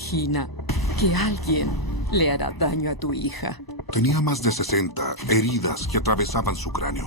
imagina que alguien le hará daño a tu hija. Tenía más de 60 heridas que atravesaban su cráneo.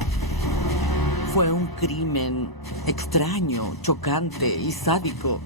Fue un crimen extraño, chocante y sádico.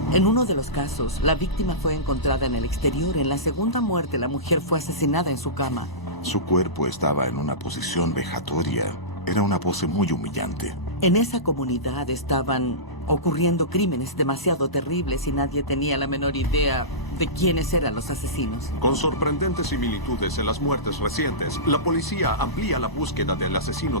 En uno de los casos, la víctima fue encontrada en el exterior. En la segunda muerte, la mujer fue asesinada en su cama. Su cuerpo estaba en una posición vejatoria. Era una pose muy humillante. En esa comunidad estaban ocurriendo crímenes demasiado terribles y nadie tenía la menor idea de quiénes eran los asesinos. Con sorprendentes similitudes en las muertes recientes, la policía amplía la búsqueda del asesino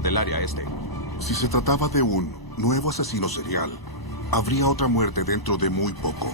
del área este. Si se trataba de un nuevo asesino serial, habría otra muerte dentro de muy poco.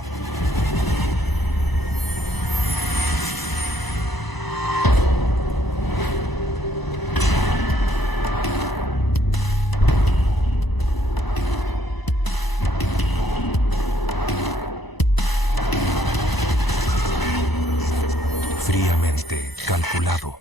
Fríamente calculado.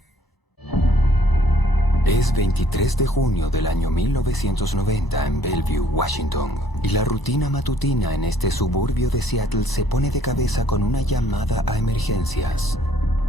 Es 23 de junio del año 1990 en Bellevue, Washington, y la rutina matutina en este suburbio de Seattle se pone de cabeza con una llamada a emergencias.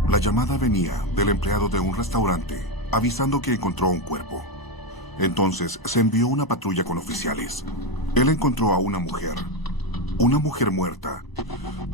La llamada venía del empleado de un restaurante, avisando que encontró un cuerpo. Entonces se envió una patrulla con oficiales. Él encontró a una mujer muerta,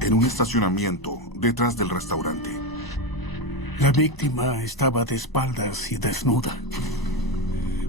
en un estacionamiento detrás del restaurante. La víctima estaba de espaldas y desnuda.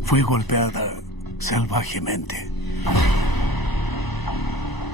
Fue golpeada salvajemente.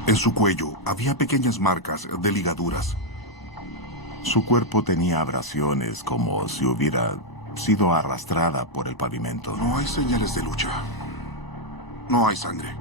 En su cuello había pequeñas marcas de ligaduras. Su cuerpo tenía abrasiones como si hubiera sido arrastrada por el pavimento. No hay señales de lucha. No hay sangre.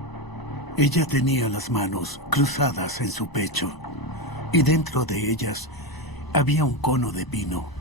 Ella tenía las manos cruzadas en su pecho y dentro de ellas había un cono de pino.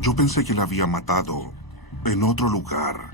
Yo pensé que la había matado en otro lugar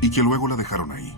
y que luego la dejaron ahí.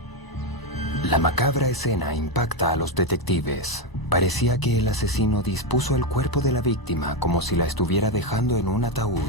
La macabra escena impacta a los detectives. Parecía que el asesino dispuso el cuerpo de la víctima como si la estuviera dejando en un ataúd.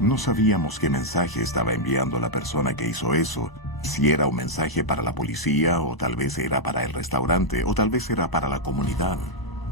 No sabíamos qué mensaje estaba enviando la persona que hizo eso. Si era un mensaje para la policía, o tal vez era para el restaurante, o tal vez era para la comunidad.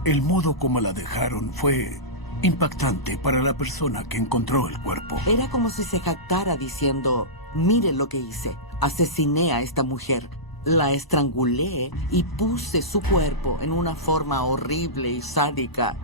El modo como la dejaron fue impactante para la persona que encontró el cuerpo. Era como si se jactara diciendo: miren lo que hice. Asesiné a esta mujer, la estrangulé y puse su cuerpo en una forma horrible y sádica.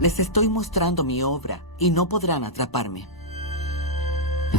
Les estoy mostrando mi obra y no podrán atraparme.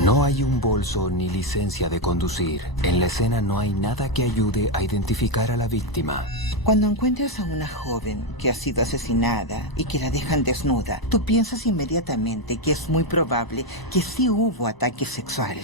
No hay un bolso ni licencia de conducir. En la escena no hay nada que ayude a identificar a la víctima. Cuando encuentras a una joven que ha sido asesinada y que la dejan desnuda, tú piensas inmediatamente que es muy probable que sí hubo ataque sexual.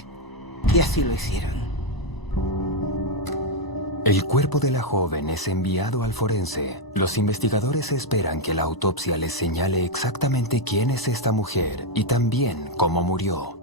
Y así lo hicieron. El cuerpo de la joven es enviado al forense. Los investigadores esperan que la autopsia les señale exactamente quién es esta mujer y también cómo murió.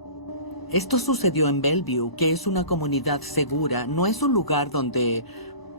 Esto sucedió en Bellevue, que es una comunidad segura. No es un lugar donde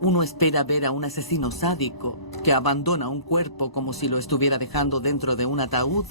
uno espera ver a un asesino sádico que abandona un cuerpo como si lo estuviera dejando dentro de un ataúd.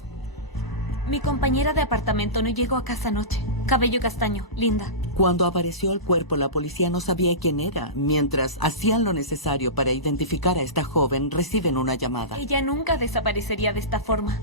Mi compañera de apartamento no llegó a casa anoche. Cabello castaño, linda. Cuando apareció el cuerpo, la policía no sabía quién era. Mientras hacían lo necesario para identificar a esta joven, reciben una llamada. Ella nunca desaparecería de esta forma.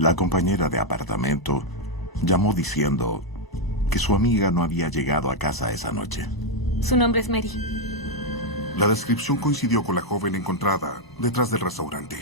La compañera de apartamento llamó diciendo que su amiga no había llegado a casa esa noche. Su nombre es Mary. La descripción coincidió con la joven encontrada detrás del restaurante.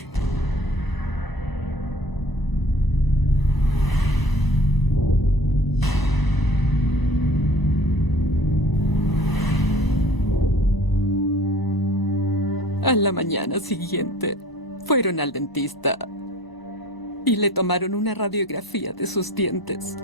A la mañana siguiente, fueron al dentista y le tomaron una radiografía de sus dientes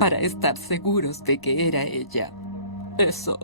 para estar seguros de que era ella. Eso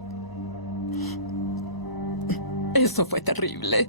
fue terrible.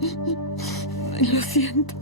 Lo siento.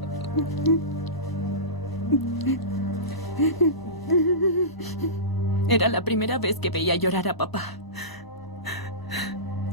Era la primera vez que veía llorar a papá.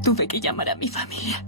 Tuve que llamar a mi familia.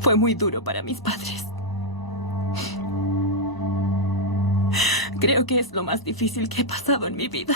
Fue muy duro para mis padres. Creo que es lo más difícil que he pasado en mi vida.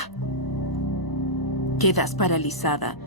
Quedas paralizada.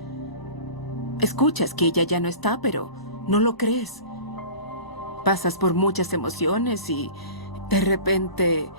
Escuchas que ella ya no está, pero ¿No lo crees? Pasas por muchas emociones y de repente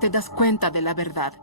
te das cuenta de la verdad.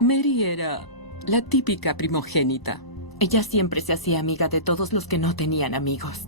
Mary era la típica primogénita. Ella siempre se hacía amiga de todos los que no tenían amigos.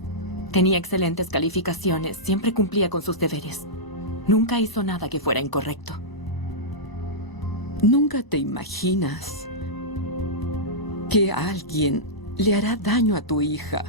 Tenía excelentes calificaciones, siempre cumplía con sus deberes. Nunca hizo nada que fuera incorrecto. Nunca te imaginas que alguien le hará daño a tu hija.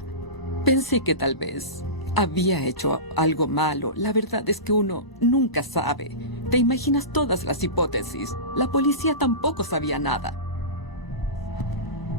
Pensé que tal vez había hecho algo malo. La verdad es que uno nunca sabe. Te imaginas todas las hipótesis. La policía tampoco sabía nada.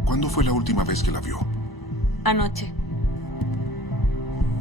¿Cuándo fue la última vez que la vio? Anoche.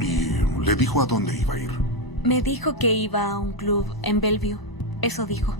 ¿Y le dijo a dónde iba a ir? Me dijo que iba a un club en Bellevue. Eso dijo.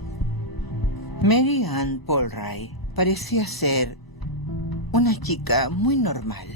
Mary Ann Polray parecía ser una chica muy normal.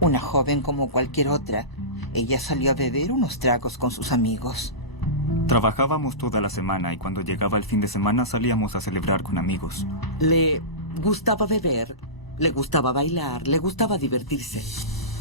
Una joven como cualquier otra. Ella salió a beber unos tragos con sus amigos. Trabajábamos toda la semana y cuando llegaba el fin de semana salíamos a celebrar con amigos. Le gustaba beber, le gustaba bailar, le gustaba divertirse.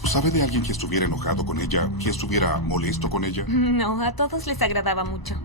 ¿Sabe de alguien que estuviera enojado con ella, que estuviera molesto con ella? No, a todos les agradaba mucho.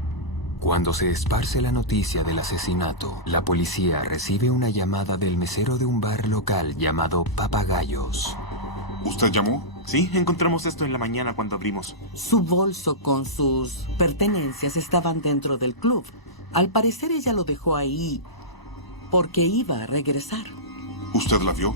Cuando se esparce la noticia del asesinato, la policía recibe una llamada del mesero de un bar local llamado Papagayos. ¿Usted llamó? Sí, encontramos esto en la mañana cuando abrimos. Su bolso con sus pertenencias estaban dentro del club. Al parecer ella lo dejó ahí porque iba a regresar. ¿Usted la vio?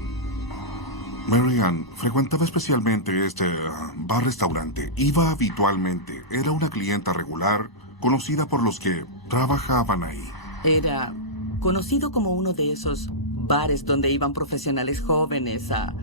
Mary Ann frecuentaba especialmente este bar-restaurante. Iba habitualmente. Era una clienta regular, conocida por los que trabajaban ahí. Era conocido como uno de esos bares donde iban profesionales jóvenes a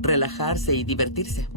relajarse y divertirse.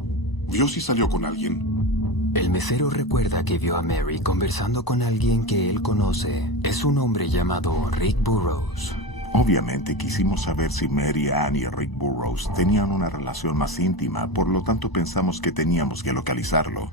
¿Vio si salió con alguien? El mesero recuerda que vio a Mary conversando con alguien que él conoce. Es un hombre llamado Rick Burroughs. Obviamente quisimos saber si Mary Ann y Rick Burroughs tenían una relación más íntima, por lo tanto pensamos que teníamos que localizarlo.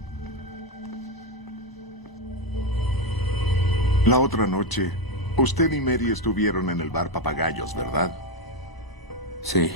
La otra noche, usted y Mary estuvieron en el bar Papagayos, ¿verdad? Sí.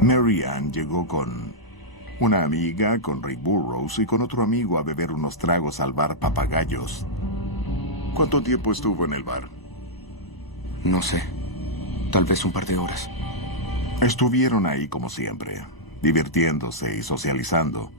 Mary Ann llegó con una amiga, con Rick Burroughs y con otro amigo a beber unos tragos al bar Papagayos. ¿Cuánto tiempo estuvo en el bar? No sé. Tal vez un par de horas. Estuvieron ahí como siempre, divirtiéndose y socializando.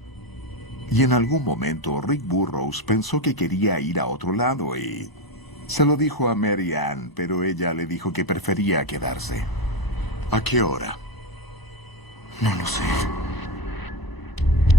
Y en algún momento Rick Burroughs pensó que quería ir a otro lado y se lo dijo a Mary Ann, pero ella le dijo que prefería quedarse. ¿A qué hora? No lo sé.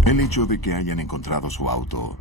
El hecho de que hayan encontrado su auto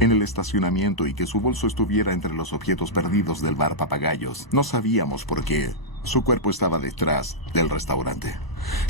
en el estacionamiento y que su bolso estuviera entre los objetos perdidos del bar Papagayos, no sabíamos por qué. Su cuerpo estaba detrás del restaurante.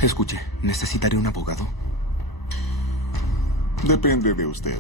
Escuche, ¿necesitaré un abogado? Depende de usted.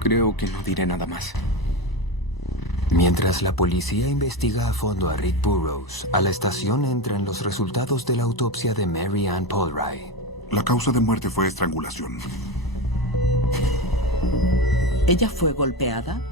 Creo que no diré nada más. Mientras la policía investiga a fondo a Rick Burroughs, a la estación entran los resultados de la autopsia de Mary Ann Polray. La causa de muerte fue estrangulación. Ella fue golpeada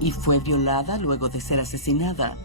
y fue violada luego de ser asesinada.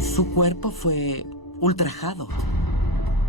Su cuerpo fue ultrajado.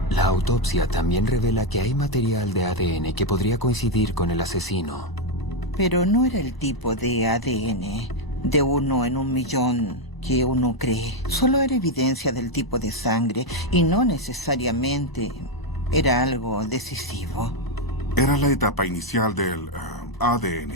La autopsia también revela que hay material de ADN que podría coincidir con el asesino. Pero no era el tipo de ADN de 1 en 1.000.000 que uno cree. Solo era evidencia del tipo de sangre y no necesariamente era algo decisivo. Era la etapa inicial del ADN.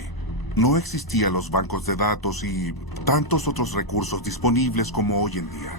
No existían los bancos de datos y tantos otros recursos disponibles como hoy en día.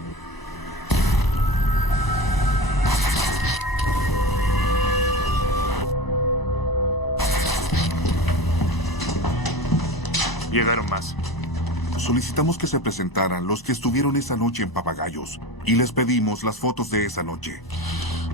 Llegaron más. Solicitamos que se presentaran los que estuvieron esa noche en Papagayos y les pedimos las fotos de esa noche.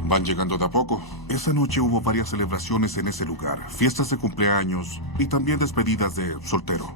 Van llegando de a poco. Esa noche hubo varias celebraciones en ese lugar, fiestas de cumpleaños y también despedidas de soltero.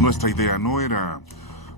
Nuestra idea no era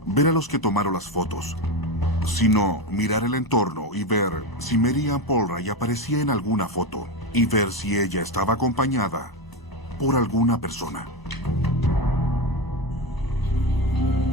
ver a los que tomaron las fotos, sino mirar el entorno y ver si Mary Ann Polray aparecía en alguna foto y ver si ella estaba acompañada por alguna persona.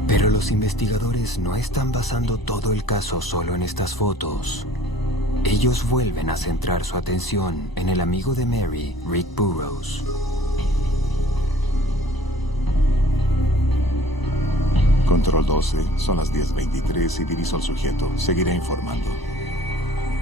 Pero los investigadores no están basando todo el caso solo en estas fotos. ellos vuelven a centrar su atención en el amigo de Mary, Rick Burroughs. Control 12, son las 10:23 y diviso al sujeto. Seguiré informando.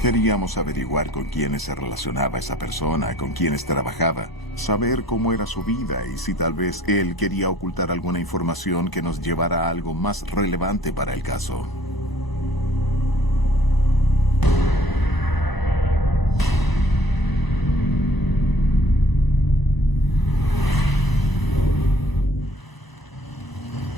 Queríamos averiguar con quiénes se relacionaba esa persona, con quiénes trabajaba, saber cómo era su vida y si tal vez él quería ocultar alguna información que nos llevara a algo más relevante para el caso.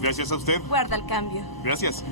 Gracias a usted. Guarda el cambio. Gracias.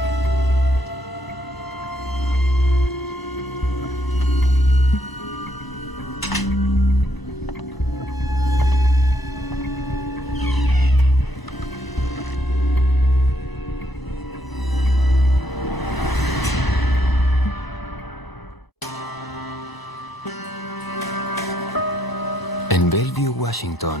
Washington,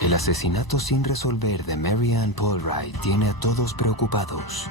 el asesinato sin resolver de Mary Ann Polright tiene a todos preocupados.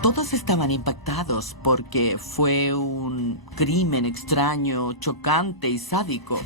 Todos estaban impactados porque fue un crimen extraño, chocante y sádico.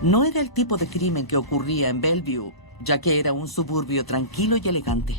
No era el tipo de crimen que ocurría en Bellevue, ya que era un suburbio tranquilo y elegante.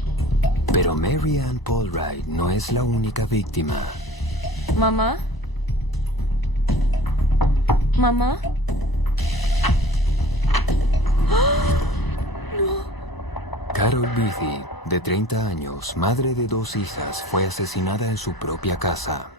Pero Mary Ann Polright no es la única víctima. ¿Mamá? ¿Mamá? Carol Beatty, de 30 años, madre de 2 hijas, fue asesinada en su propia casa.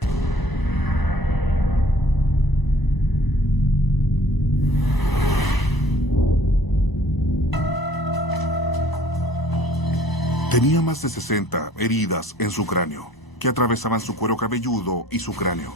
Tenía más de 60 heridas en su cráneo, que atravesaban su cuero cabelludo y su cráneo.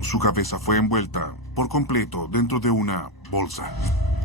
Su cabeza fue envuelta por completo dentro de una bolsa.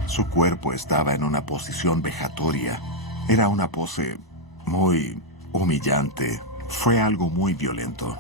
Su cuerpo estaba en una posición vejatoria. Era una pose muy humillante. Fue algo muy violento.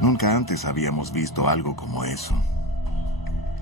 Nunca antes habíamos visto algo como eso.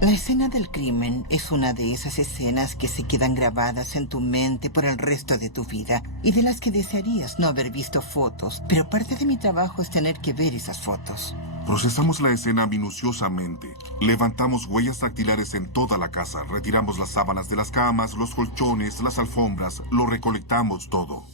La escena del crimen es una de esas escenas que se quedan grabadas en tu mente por el resto de tu vida y de las que desearías no haber visto fotos, pero parte de mi trabajo es tener que ver esas fotos. Procesamos la escena minuciosamente. Levantamos huellas dactilares en toda la casa. Retiramos las sábanas de las camas, los colchones, las alfombras. Lo recolectamos todo.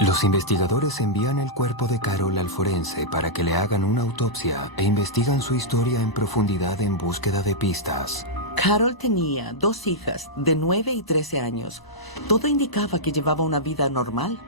Los investigadores envían el cuerpo de Carol al forense para que le hagan una autopsia e investigan su historia en profundidad en búsqueda de pistas. Carol tenía 2 hijas de 9 y 13 años. Todo indicaba que llevaba una vida normal.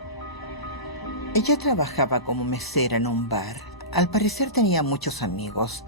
Ella trabajaba como mesera en un bar. Al parecer tenía muchos amigos.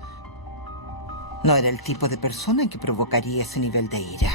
No era el tipo de persona que provocaría ese nivel de ira.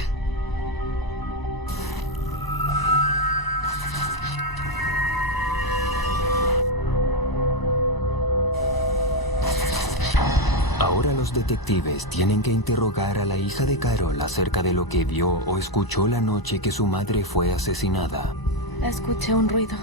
Ahora los detectives tienen que interrogar a la hija de Carol acerca de lo que vio o escuchó la noche que su madre fue asesinada. Escuché un ruido.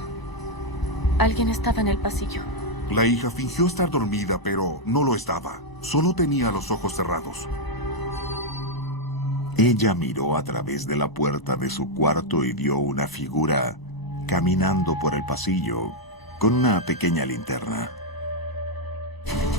Alguien estaba en el pasillo. La hija fingió estar dormida, pero no lo estaba. Solo tenía los ojos cerrados. Ella miró a través de la puerta de su cuarto y vio una figura caminando por el pasillo con una pequeña linterna.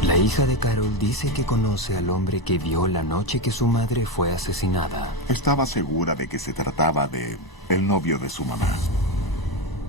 La La hija de Carol dice que conoce al hombre que vio la noche que su madre fue asesinada. Estaba segura de que se trataba de el novio de su mamá.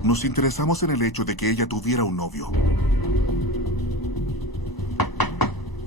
Nos interesamos en el hecho de que ella tuviera un novio.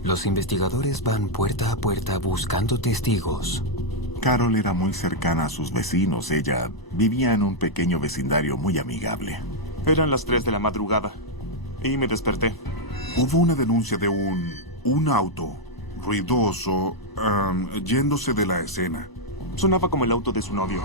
Los investigadores van puerta a puerta buscando testigos. Carol era muy cercana a sus vecinos. Ella vivía en un pequeño vecindario muy amigable. Eran las 3 de la madrugada y me desperté. Hubo una denuncia de un auto ruidoso yéndose de la escena. Sonaba como el auto de su novio.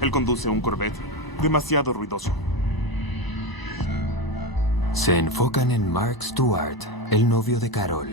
Él conduce un Corvette. Demasiado ruidoso. Se enfocan en Mark Stewart, el novio de Carol.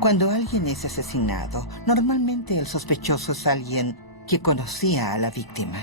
Cuando alguien es asesinado, normalmente el sospechoso es alguien que conocía a la víctima.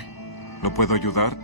¿Lo puedo ayudar?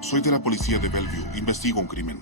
Soy de la policía de Bellevue. Investigo un crimen.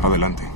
Adelante.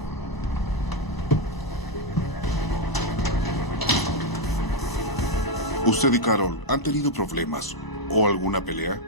¿Usted y Carol han tenido problemas o alguna pelea?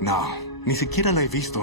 No, ni siquiera la he visto.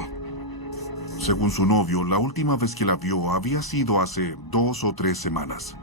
Según su novio, la última vez que la vio había sido hace 2 o 3 semanas.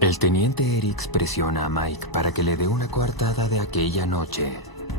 El teniente Eric presiona a Mike para que le dé una coartada de aquella noche.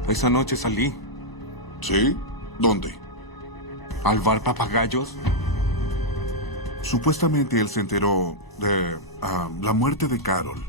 Esa noche salí. ¿Sí? ¿Dónde? ¿Al bar Papagayos? Supuestamente él se enteró de la muerte de Carol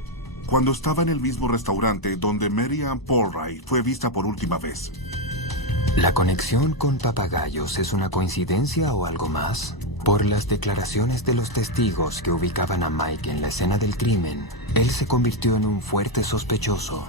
cuando estaba en el mismo restaurante donde Mary Ann Polray fue vista por última vez. ¿La conexión con Papagayos es una coincidencia o algo más? Por las declaraciones de los testigos que ubicaban a Mike en la escena del crimen, él se convirtió en un fuerte sospechoso.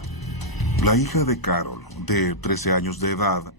La hija de Carol, de 13 años de edad,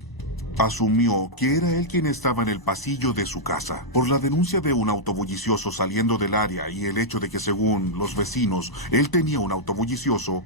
asumió que era él quien estaba en el pasillo de su casa. Por la denuncia de un auto bullicioso saliendo del área y el hecho de que, según los vecinos, él tenía un auto bullicioso,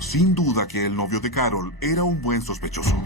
sin duda que el novio de Carol era un buen sospechoso.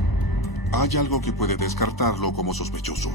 Hay algo que puede descartarlo como sospechoso.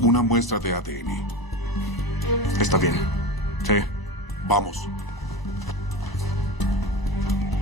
Una muestra de ADN. Está bien. Sí. Vamos.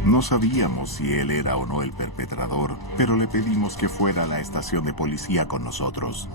No sabíamos si él era o no el perpetrador, pero le pedimos que fuera a la estación de policía con nosotros.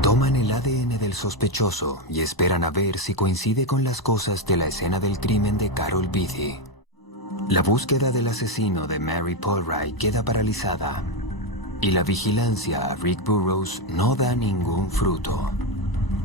Toman el ADN del sospechoso y esperan a ver si coincide con las cosas de la escena del crimen de Carol Beatty. La búsqueda del asesino de Mary Polray queda paralizada y la vigilancia a Rick Burroughs no da ningún fruto.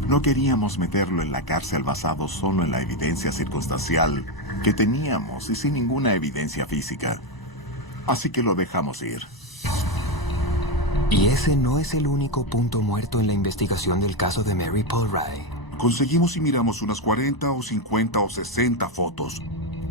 No queríamos meterlo en la cárcel basado solo en la evidencia circunstancial que teníamos y sin ninguna evidencia física. Así que lo dejamos ir. Y ese no es el único punto muerto en la investigación del caso de Mary Polray. Conseguimos y miramos unas 40 o 50 o 60 fotos.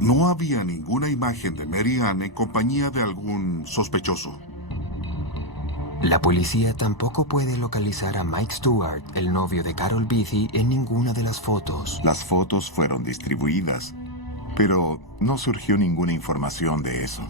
No había ninguna imagen de Mary Ann en compañía de algún sospechoso. La policía tampoco puede localizar a Mike Stewart, el novio de Carol Beatty, en ninguna de las fotos. Las fotos fueron distribuidas, pero no surgió ninguna información de eso.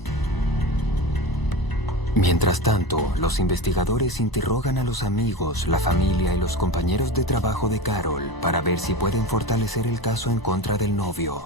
Mientras tanto, los investigadores interrogan a los amigos, la familia y los compañeros de trabajo de Carol para ver si pueden fortalecer el caso en contra del novio.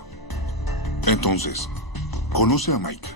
Entonces, ¿conoce a Mike?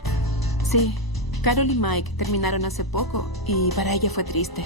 Sí. Carol y Mike terminaron hace poco y para ella fue triste.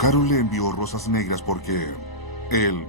Carol le envió rosas negras porque él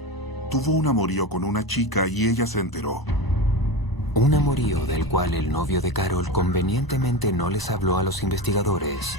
tuvo un amorío con una chica y ella se enteró. Un amorío del cual el novio de Carol convenientemente no les habló a los investigadores.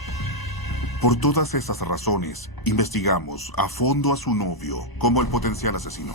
Por todas esas razones, investigamos a fondo a su novio como el potencial asesino.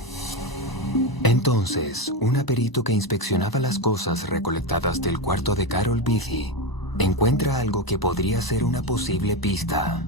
Entonces, un perito que inspeccionaba las cosas recolectadas del cuarto de Carol Beatty encuentra algo que podría ser una posible pista.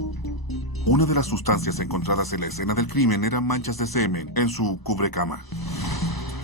Una de las sustancias encontradas en la escena del crimen eran manchas de semen en su cubrecama.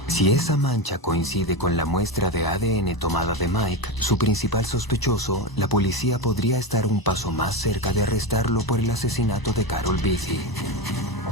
Si esa mancha coincide con la muestra de ADN tomada de Mike, su principal sospechoso, la policía podría estar un paso más cerca de arrestarlo por el asesinato de Carol Beatty.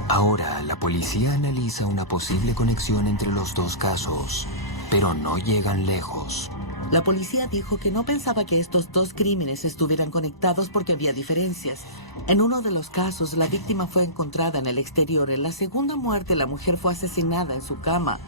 Ahora, la policía analiza una posible conexión entre los dos casos, pero no llegan lejos. La policía dijo que no pensaba que estos dos crímenes estuvieran conectados porque había diferencias. En uno de los casos, la víctima fue encontrada en el exterior. En la segunda muerte, la mujer fue asesinada en su cama.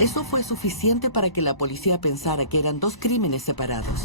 Eso fue suficiente para que la policía pensara que eran dos crímenes separados.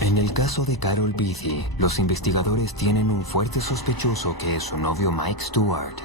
En el caso de Carol Beatty, los investigadores tienen un fuerte sospechoso que es su novio Mike Stewart.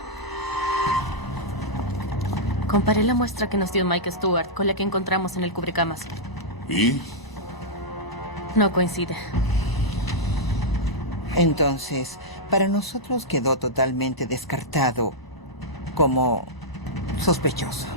Comparé la muestra que nos dio Mike Stewart con la que encontramos en el cubrecamas. ¿Y? No coincide. Entonces, para nosotros quedó totalmente descartado como sospechoso.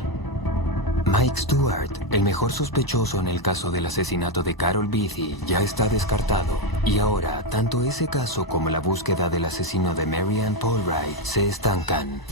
Mike Stewart, el mejor sospechoso en el caso del asesinato de Carol Beatty, ya está descartado. Y ahora, tanto ese caso como la búsqueda del asesino de Mary Ann Polright se estancan.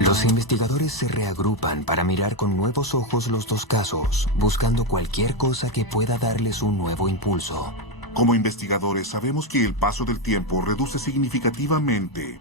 Los investigadores se reagrupan para mirar con nuevos ojos los dos casos, buscando cualquier cosa que pueda darles un nuevo impulso. Como investigadores sabemos que el paso del tiempo reduce significativamente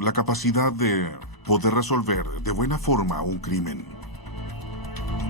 la capacidad de poder resolver de buena forma un crimen.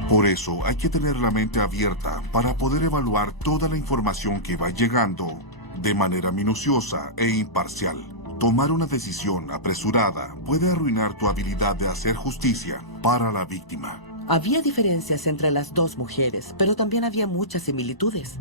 Por eso hay que tener la mente abierta para poder evaluar toda la información que va llegando de manera minuciosa e imparcial. Tomar una decisión apresurada puede arruinar tu habilidad de hacer justicia para la víctima. Había diferencias entre las dos mujeres, pero también había muchas similitudes.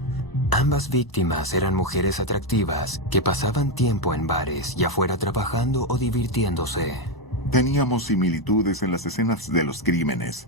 Ambas víctimas eran mujeres atractivas que pasaban tiempo en bares y afuera trabajando o divirtiéndose. Teníamos similitudes en las escenas de los crímenes.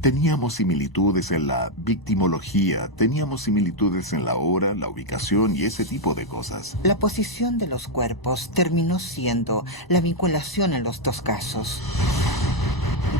Teníamos similitudes en la victimología. Teníamos similitudes en la hora, la ubicación y ese tipo de cosas. La posición de los cuerpos terminó siendo la vinculación en los dos casos.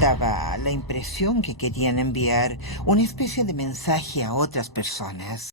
Daba la impresión que querían enviar una especie de mensaje a otras personas.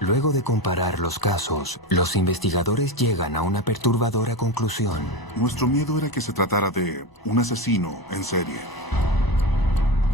Luego de comparar los casos, los investigadores llegan a una perturbadora conclusión. Nuestro miedo era que se tratara de un asesino en serie.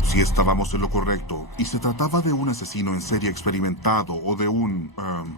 Si estábamos en lo correcto y se trataba de un asesino en serie experimentado o de un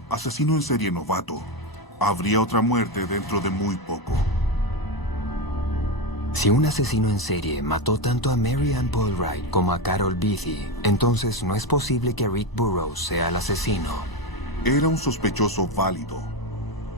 asesino en serie novato, habría otra muerte dentro de muy poco. Si un asesino en serie mató tanto a Mary Ann Polright como a Carol Beatty, entonces no es posible que Rick Burroughs sea el asesino. Era un sospechoso válido.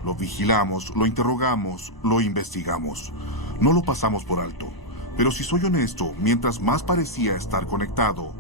Lo vigilamos, lo interrogamos, lo investigamos. No lo pasamos por alto. Pero si soy honesto, mientras más parecía estar conectado,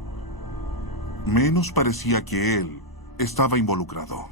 menos parecía que él estaba involucrado.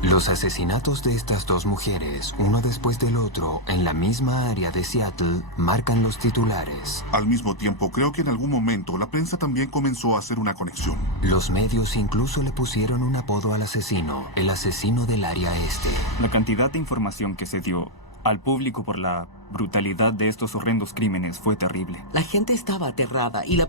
Los asesinatos de estas dos mujeres, uno después del otro, en la misma área de Seattle, marcan los titulares. Al mismo tiempo, creo que en algún momento la prensa también comenzó a hacer una conexión. Los medios incluso le pusieron un apodo al asesino, el asesino del área este. La cantidad de información que se dio al público por la brutalidad de estos horrendos crímenes fue terrible. La gente estaba aterrada y la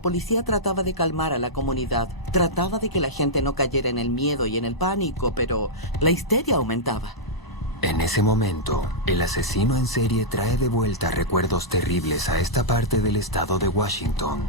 policía trataba de calmar a la comunidad. Trataba de que la gente no cayera en el miedo y en el pánico, pero la histeria aumentaba. En ese momento, el asesino en serie trae de vuelta recuerdos terribles a esta parte del estado de Washington.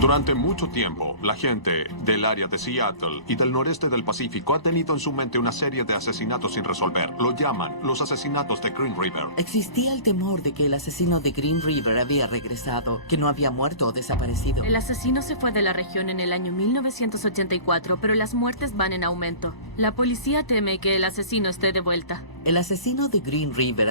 Durante mucho tiempo, la gente del área de Seattle y del noreste del Pacífico ha tenido en su mente una serie de asesinatos sin resolver. Lo llaman los asesinatos de Green River. Existía el temor de que el asesino de Green River había regresado, que no había muerto o desaparecido. El asesino se fue de la región en el año 1984, pero las muertes van en aumento. La policía teme que el asesino esté de vuelta. El asesino de Green River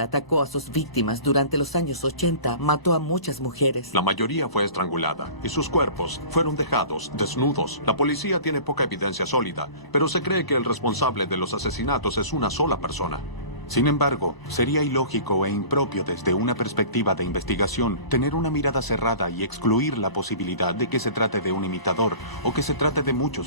atacó a sus víctimas durante los años 80, mató a muchas mujeres. La mayoría fue estrangulada y sus cuerpos fueron dejados desnudos. La policía tiene poca evidencia sólida, pero se cree que el responsable de los asesinatos es una sola persona. Sin embargo, sería ilógico e impropio desde una perspectiva de investigación tener una mirada cerrada y excluir la posibilidad de que se trate de un imitador o que se trate de muchos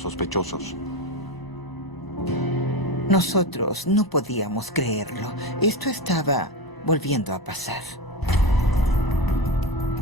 sospechosos. Nosotros no podíamos creerlo. Esto estaba volviendo a pasar.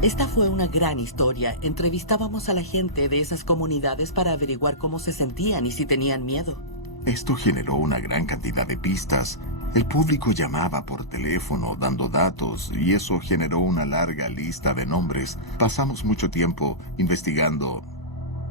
Esta fue una gran historia. Entrevistábamos a la gente de esas comunidades para averiguar cómo se sentían y si tenían miedo. Esto generó una gran cantidad de pistas. El público llamaba por teléfono dando datos y eso generó una larga lista de nombres. Pasamos mucho tiempo investigando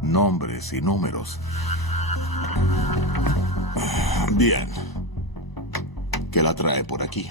nombres y números. Bien. ¿Qué la trae por aquí?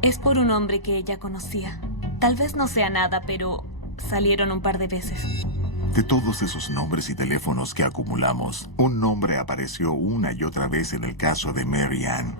Es por un hombre que ella conocía. Tal vez no sea nada, pero salieron un par de veces. De todos esos nombres y teléfonos que acumulamos, un nombre apareció una y otra vez en el caso de Mary Ann.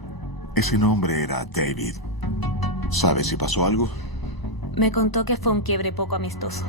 Ese nombre era David. ¿Sabes si pasó algo? Me contó que fue un quiebre poco amistoso.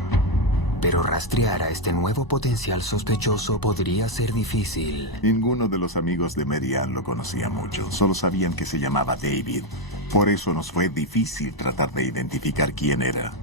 Pero rastrear a este nuevo potencial sospechoso podría ser difícil. Ninguno de los amigos de Mary Ann lo conocía mucho. Solo sabían que se llamaba David. Por eso nos fue difícil tratar de identificar quién era.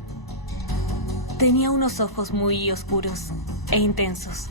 Tenía unos ojos muy oscuros e intensos.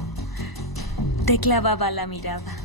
Te clavaba la mirada.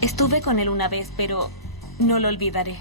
Estuve con él una vez, pero no lo olvidaré.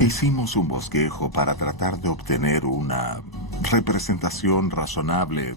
Hicimos un bosquejo para tratar de obtener una representación razonable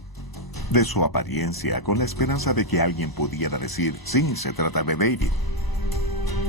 de su apariencia, con la esperanza de que alguien pudiera decir, sí, se trata de David.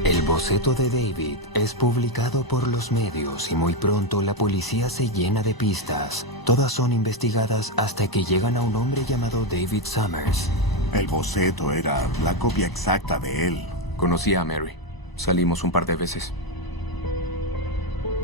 El boceto de David es publicado por los medios y muy pronto la policía se llena de pistas. Todas son investigadas hasta que llegan a un hombre llamado David Summers. El boceto era la copia exacta de él. Conocí a Mary. Salimos un par de veces.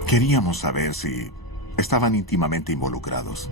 Queríamos saber si estaban íntimamente involucrados.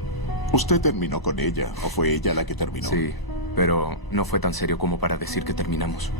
¿Usted terminó con ella o fue ella la que terminó? Sí, pero no fue tan serio como para decir que terminamos.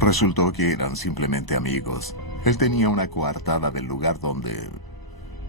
Resultó que eran simplemente amigos. Él tenía una coartada del lugar donde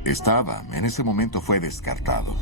estaba. En ese momento fue descartado.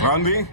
¿Randy?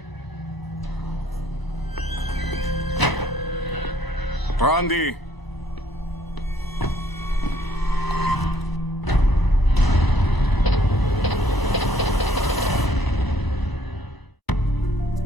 ¡Randy!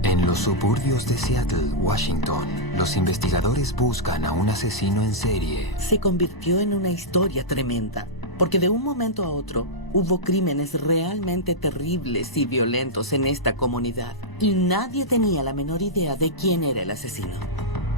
En los suburbios de Seattle, Washington, los investigadores buscan a un asesino en serie. Se convirtió en una historia tremenda, porque de un momento a otro hubo crímenes realmente terribles y violentos en esta comunidad, y nadie tenía la menor idea de quién era el asesino.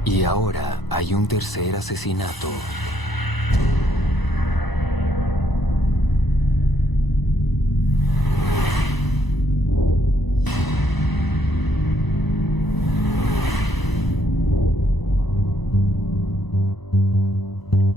Y ahora hay un tercer asesinato.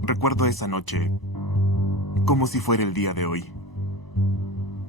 Recuerdo esa noche como si fuera el día de hoy.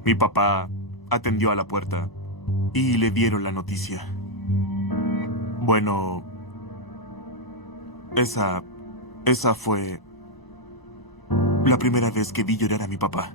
Mi papá atendió a la puerta y le dieron la noticia. Bueno, esa fue la primera vez que vi llorar a mi papá.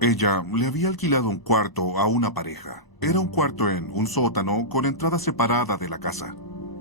Ella le había alquilado un cuarto a una pareja. Era un cuarto en un sótano con entrada separada de la casa.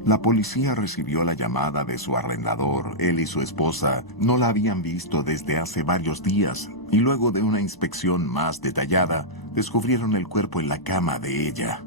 La policía recibió la llamada de su arrendador. Él y su esposa no la habían visto desde hace varios días, y luego de una inspección más detallada, descubrieron el cuerpo en la cama de ella.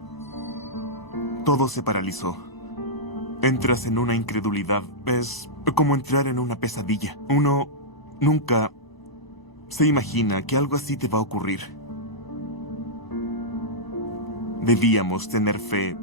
Todo se paralizó. Entras en una incredulidad. Es como entrar en una pesadilla. Uno nunca se imagina que algo así te va a ocurrir. Debíamos tener fe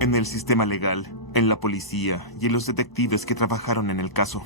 en el sistema legal, en la policía y en los detectives que trabajaron en el caso.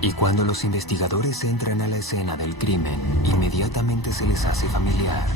Y cuando los investigadores entran a la escena del crimen, inmediatamente se les hace familiar.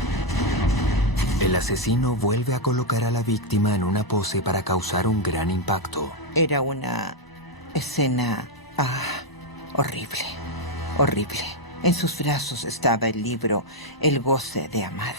El asesino vuelve a colocar a la víctima en una pose para causar un gran impacto. Era una escena horrible, horrible. En sus brazos estaba el libro El goce de amar.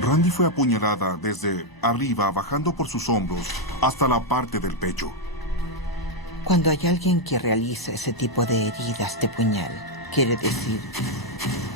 Randy fue apuñalada desde arriba, bajando por sus hombros, hasta la parte del pecho. Cuando hay alguien que realiza ese tipo de heridas de puñal, quiere decir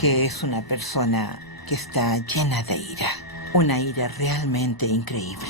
que es una persona que está llena de ira. Una ira realmente increíble.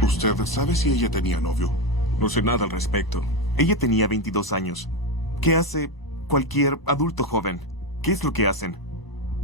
¿Usted sabe si ella tenía novio? No sé nada al respecto. Ella tenía 22 años. ¿Qué hace cualquier adulto joven? ¿Qué es lo que hacen?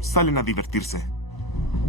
Salen a divertirse.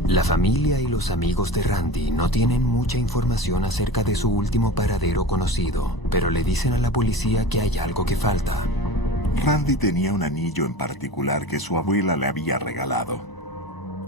La familia y los amigos de Randy no tienen mucha información acerca de su último paradero conocido, pero le dicen a la policía que hay algo que falta. Randy tenía un anillo en particular que su abuela le había regalado.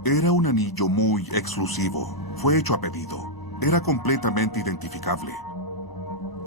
Era un anillo muy exclusivo. Fue hecho a pedido. Era completamente identificable.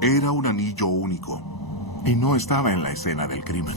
Era un anillo único. Y no estaba en la escena del crimen.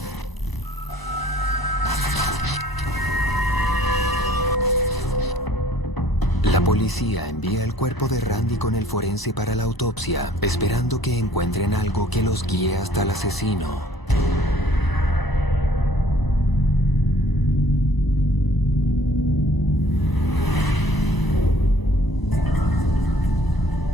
La policía envía el cuerpo de Randy con el forense para la autopsia, esperando que encuentren algo que los guíe hasta el asesino.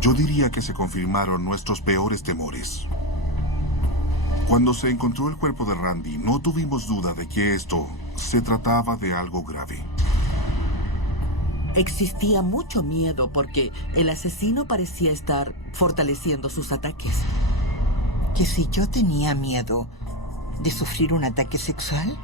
Yo diría que se confirmaron nuestros peores temores. Cuando se encontró el cuerpo de Randy, no tuvimos duda de que esto se trataba de algo grave. Existía mucho miedo porque el asesino parecía estar fortaleciendo sus ataques. ¿Que si yo tenía miedo de sufrir un ataque sexual?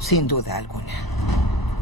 Sin duda alguna.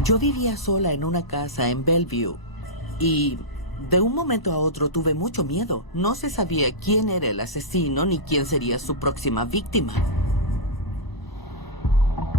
Yo vivía sola en una casa en Bellevue y de un momento a otro tuve mucho miedo. No se sabía quién era el asesino ni quién sería su próxima víctima.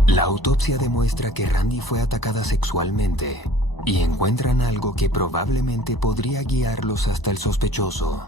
La autopsia demuestra que Randy fue atacada sexualmente y encuentran algo que probablemente podría guiarlos hasta el sospechoso.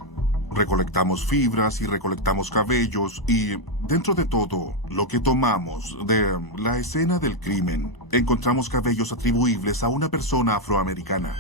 Recolectamos fibras y recolectamos cabellos y, dentro de todo lo que tomamos de la escena del crimen, encontramos cabellos atribuibles a una persona afroamericana.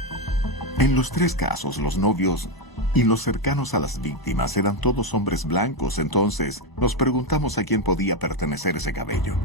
En los 3 casos, los novios y los cercanos a las víctimas eran todos hombres blancos, entonces nos preguntamos a quién podía pertenecer ese cabello.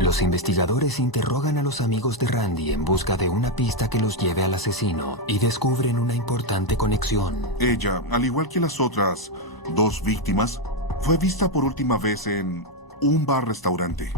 Los investigadores interrogan a los amigos de Randy en busca de una pista que los lleve al asesino y descubren una importante conexión. Ella, al igual que las otras 2 víctimas, fue vista por última vez en un bar-restaurante.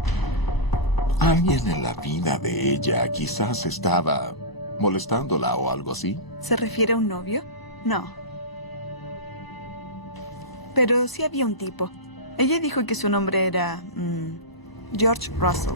Alguien en la vida de ella quizás estaba molestándola o algo así. ¿Se refiere a un novio? No. Pero sí había un tipo. Ella dijo que su nombre era George Russell.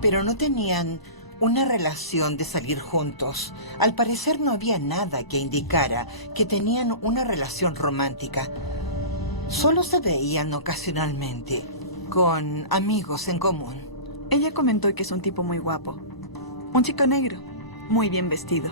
Pero no tenían una relación de salir juntos. Al parecer no había nada que indicara que tenían una relación romántica. Solo se veían ocasionalmente, con amigos en común. Ella comentó que es un tipo muy guapo. Un chico negro, muy bien vestido.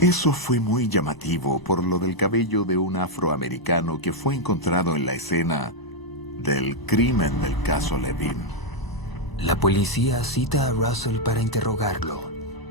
Eso fue muy llamativo por lo del cabello de un afroamericano que fue encontrado en la escena del crimen del caso Levine. La policía cita a Russell para interrogarlo.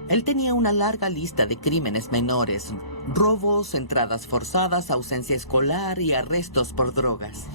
Él tenía una larga lista de crímenes menores: robos, entradas forzadas, ausencia escolar y arrestos por drogas.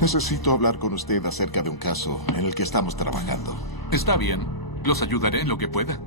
Necesito hablar con usted acerca de un caso en el que estamos trabajando. Está bien. Los ayudaré en lo que pueda.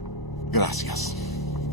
Gracias.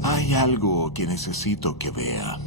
Hay algo que necesito que vea.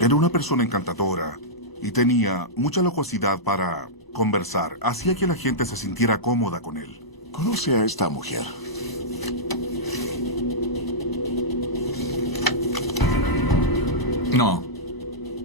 Era una persona encantadora y tenía mucha locuacidad para conversar. Hacía que la gente se sintiera cómoda con él. ¿Conoce a esta mujer? No,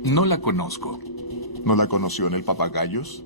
no la conozco. ¿No la conoció en el Papagayos?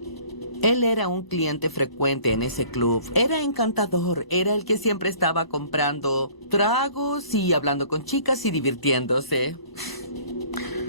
Él era un cliente frecuente en ese club. Era encantador. Era el que siempre estaba comprando tragos y hablando con chicas y divirtiéndose.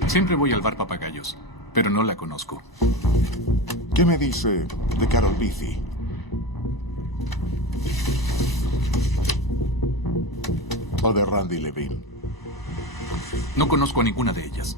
Siempre voy al bar Papagayos, pero no la conozco. ¿Qué me dice de Carol Beatty? ¿O de Randy Levine? No conozco a ninguna de ellas.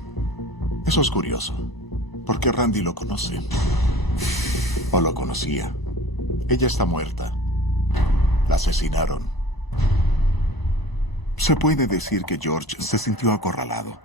Eso es curioso, porque Randy lo conoce. O lo conocía. Ella está muerta. La asesinaron. Se puede decir que George se sintió acorralado.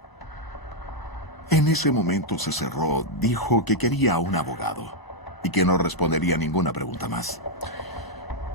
En ese momento se cerró, dijo que quería a un abogado y que no respondería ninguna pregunta más.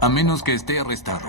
A menos que esté arrestado,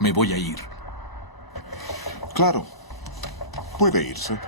me voy a ir. Claro, puede irse.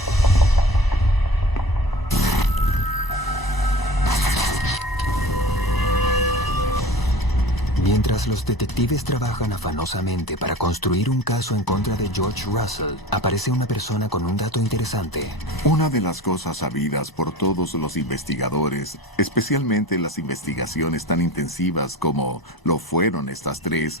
Mientras los detectives trabajan afanosamente para construir un caso en contra de George Russell, aparece una persona con un dato interesante. Una de las cosas sabidas por todos los investigadores, especialmente en las investigaciones tan intensivas como lo fueron estas 3,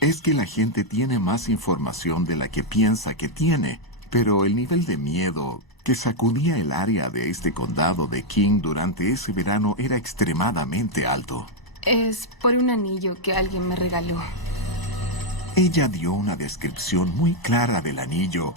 es que la gente tiene más información de la que piensa que tiene, pero el nivel de miedo que sacudía el área de este condado de King durante ese verano era extremadamente alto. Es por un anillo que alguien me regaló. Ella dio una descripción muy clara del anillo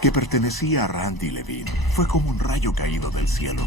que pertenecía a Randy Levine. Fue como un rayo caído del cielo.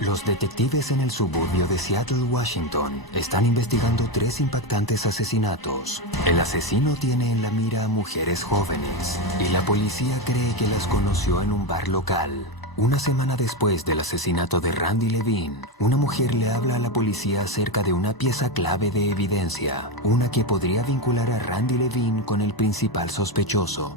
Los detectives en el suburbio de Seattle, Washington, están investigando 3 impactantes asesinatos. El asesino tiene en la mira a mujeres jóvenes y la policía cree que las conoció en un bar local. Una semana después del asesinato de Randy Levine, una mujer le habla a la policía acerca de una pieza clave de evidencia, una que podría vincular a Randy Levine con el principal sospechoso.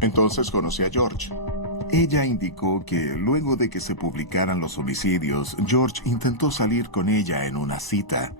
Entonces conocí a George. Ella indicó que luego de que se publicaran los homicidios, George intentó salir con ella en una cita,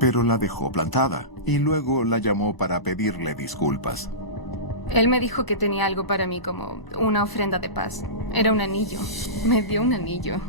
pero la dejó plantada y luego la llamó para pedirle disculpas. Él me dijo que tenía algo para mí como una ofrenda de paz. Era un anillo. Me dio un anillo.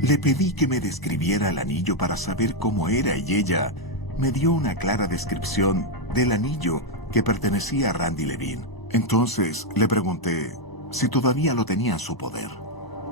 Le pedí que me describiera el anillo para saber cómo era y ella me dio una clara descripción del anillo que pertenecía a Randy Levine. Entonces le pregunté si todavía lo tenía en su poder.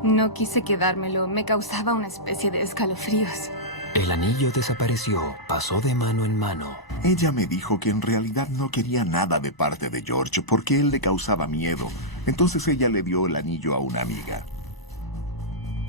No quise quedármelo. Me causaba una especie de escalofríos. El anillo desapareció, pasó de mano en mano. Ella me dijo que en realidad no quería nada de parte de George porque él le causaba miedo. Entonces ella le dio el anillo a una amiga.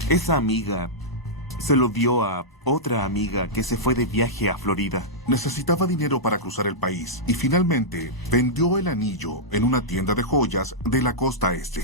Esa amiga se lo dio a otra amiga que se fue de viaje a Florida. Necesitaba dinero para cruzar el país y finalmente vendió el anillo en una tienda de joyas de la costa este.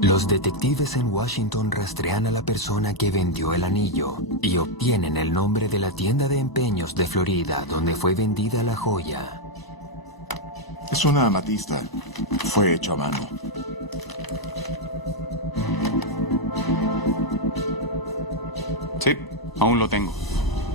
Los detectives en Washington rastrean a la persona que vendió el anillo y obtienen el nombre de la tienda de empeños de Florida donde fue vendida la joya. Es una amatista. Fue hecho a mano. Sí, aún lo tengo.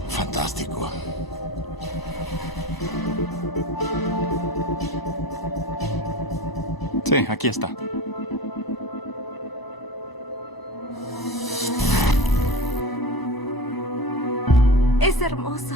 Fantástico. Sí, aquí está. Es hermoso.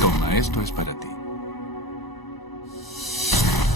Toma, esto es para ti.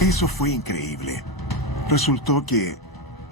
Eso fue increíble. Resultó que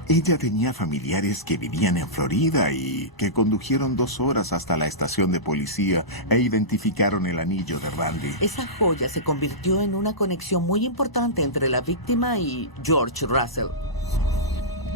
ella tenía familiares que vivían en Florida y que condujeron 2 horas hasta la estación de policía e identificaron el anillo de Randy. Esa joya se convirtió en una conexión muy importante entre la víctima y George Russell.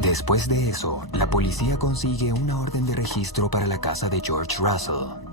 Después de eso, la policía consigue una orden de registro para la casa de George Russell.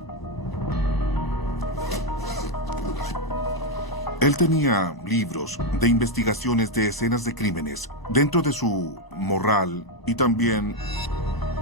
Él tenía libros de investigaciones de escenas de crímenes dentro de su morral y también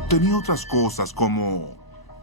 tenía otras cosas como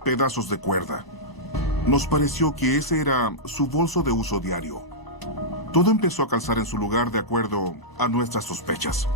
pedazos de cuerda. Nos pareció que ese era su bolso de uso diario. Todo empezó a calzar en su lugar de acuerdo a nuestras sospechas.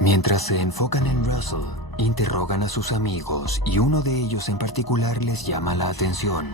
Mientras se enfocan en Russell, interrogan a sus amigos y uno de ellos en particular les llama la atención.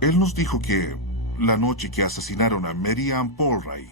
Él nos dijo que la noche que asesinaron a Mary Ann Polray,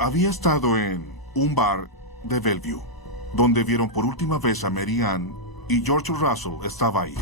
había estado en un bar de Bellevue, donde vieron por última vez a Mary Ann y George Russell estaba ahí.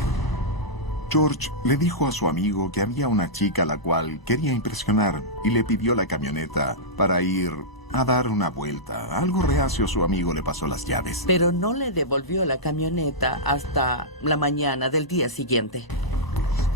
George le dijo a su amigo que había una chica a la cual quería impresionar y le pidió la camioneta para ir a dar una vuelta. Algo reacio, su amigo le pasó las llaves. Pero no le devolvió la camioneta hasta la mañana del día siguiente.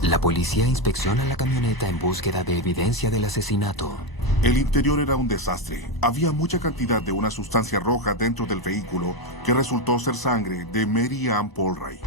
La policía inspecciona la camioneta en búsqueda de evidencia del asesinato. El interior era un desastre. Había mucha cantidad de una sustancia roja dentro del vehículo que resultó ser sangre de Mary Ann Polray.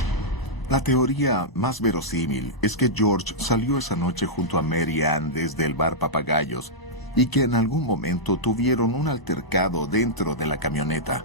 La teoría más verosímil es que George salió esa noche junto a Mary Ann desde el bar Papagayos y que en algún momento tuvieron un altercado dentro de la camioneta.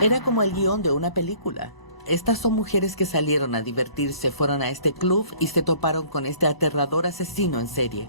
Era como el guión de una película. Estas son mujeres que salieron a divertirse, fueron a este club y se toparon con este aterrador asesino en serie.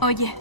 Oye,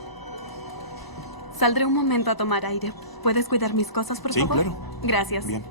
saldré un momento a tomar aire. ¿Puedes cuidar mis cosas, por favor? Sí, claro. Gracias. Bien.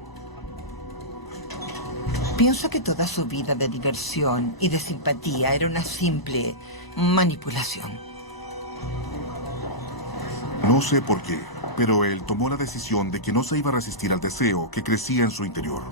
Pienso que toda su vida de diversión y de simpatía era una simple manipulación. No sé por qué, pero él tomó la decisión de que no se iba a resistir al deseo que crecía en su interior.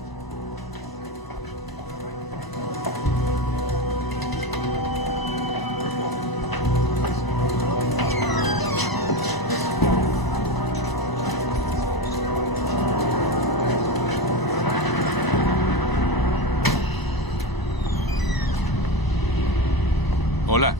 Hola.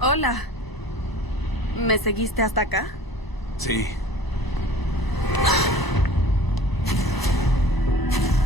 Hola. ¿Me seguiste hasta acá? Sí.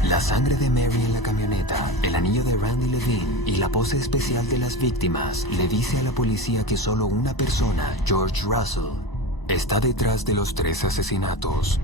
La sangre de Mary en la camioneta, el anillo de Randy Levine y la pose especial de las víctimas le dice a la policía que solo una persona, George Russell, está detrás de los 3 asesinatos.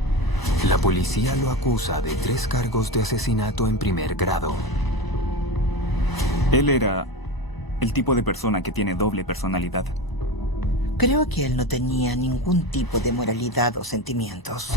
La policía lo acusa de 3 cargos de asesinato en primer grado. Él era el tipo de persona que tiene doble personalidad. Creo que él no tenía ningún tipo de moralidad o sentimientos.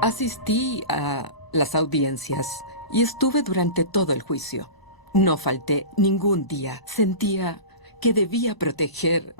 Asistí a las audiencias y estuve durante todo el juicio. No falté ningún día. Sentía que debía proteger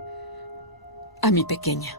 a mi pequeña.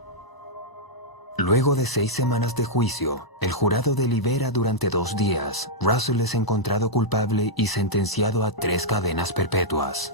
Luego de 6 semanas de juicio, el jurado delibera durante 2 días. Russell es encontrado culpable y sentenciado a 3 cadenas perpetuas.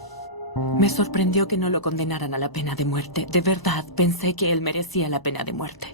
Me sorprendió que no lo condenaran a la pena de muerte. De verdad, pensé que él merecía la pena de muerte.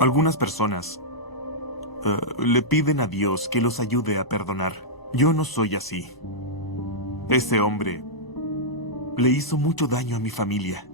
Algunas personas le piden a Dios que los ayude a perdonar. Yo no soy así. Ese hombre le hizo mucho daño a mi familia.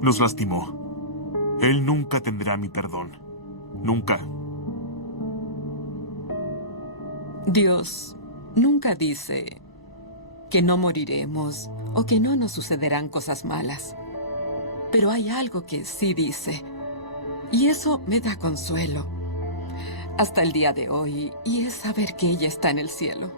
Nos lastimó. Él nunca tendrá mi perdón. Nunca. Dios nunca dice que no moriremos o que no nos sucederán cosas malas. Pero hay algo que sí dice. Y eso me da consuelo hasta el día de hoy, y es saber que ella está en el cielo.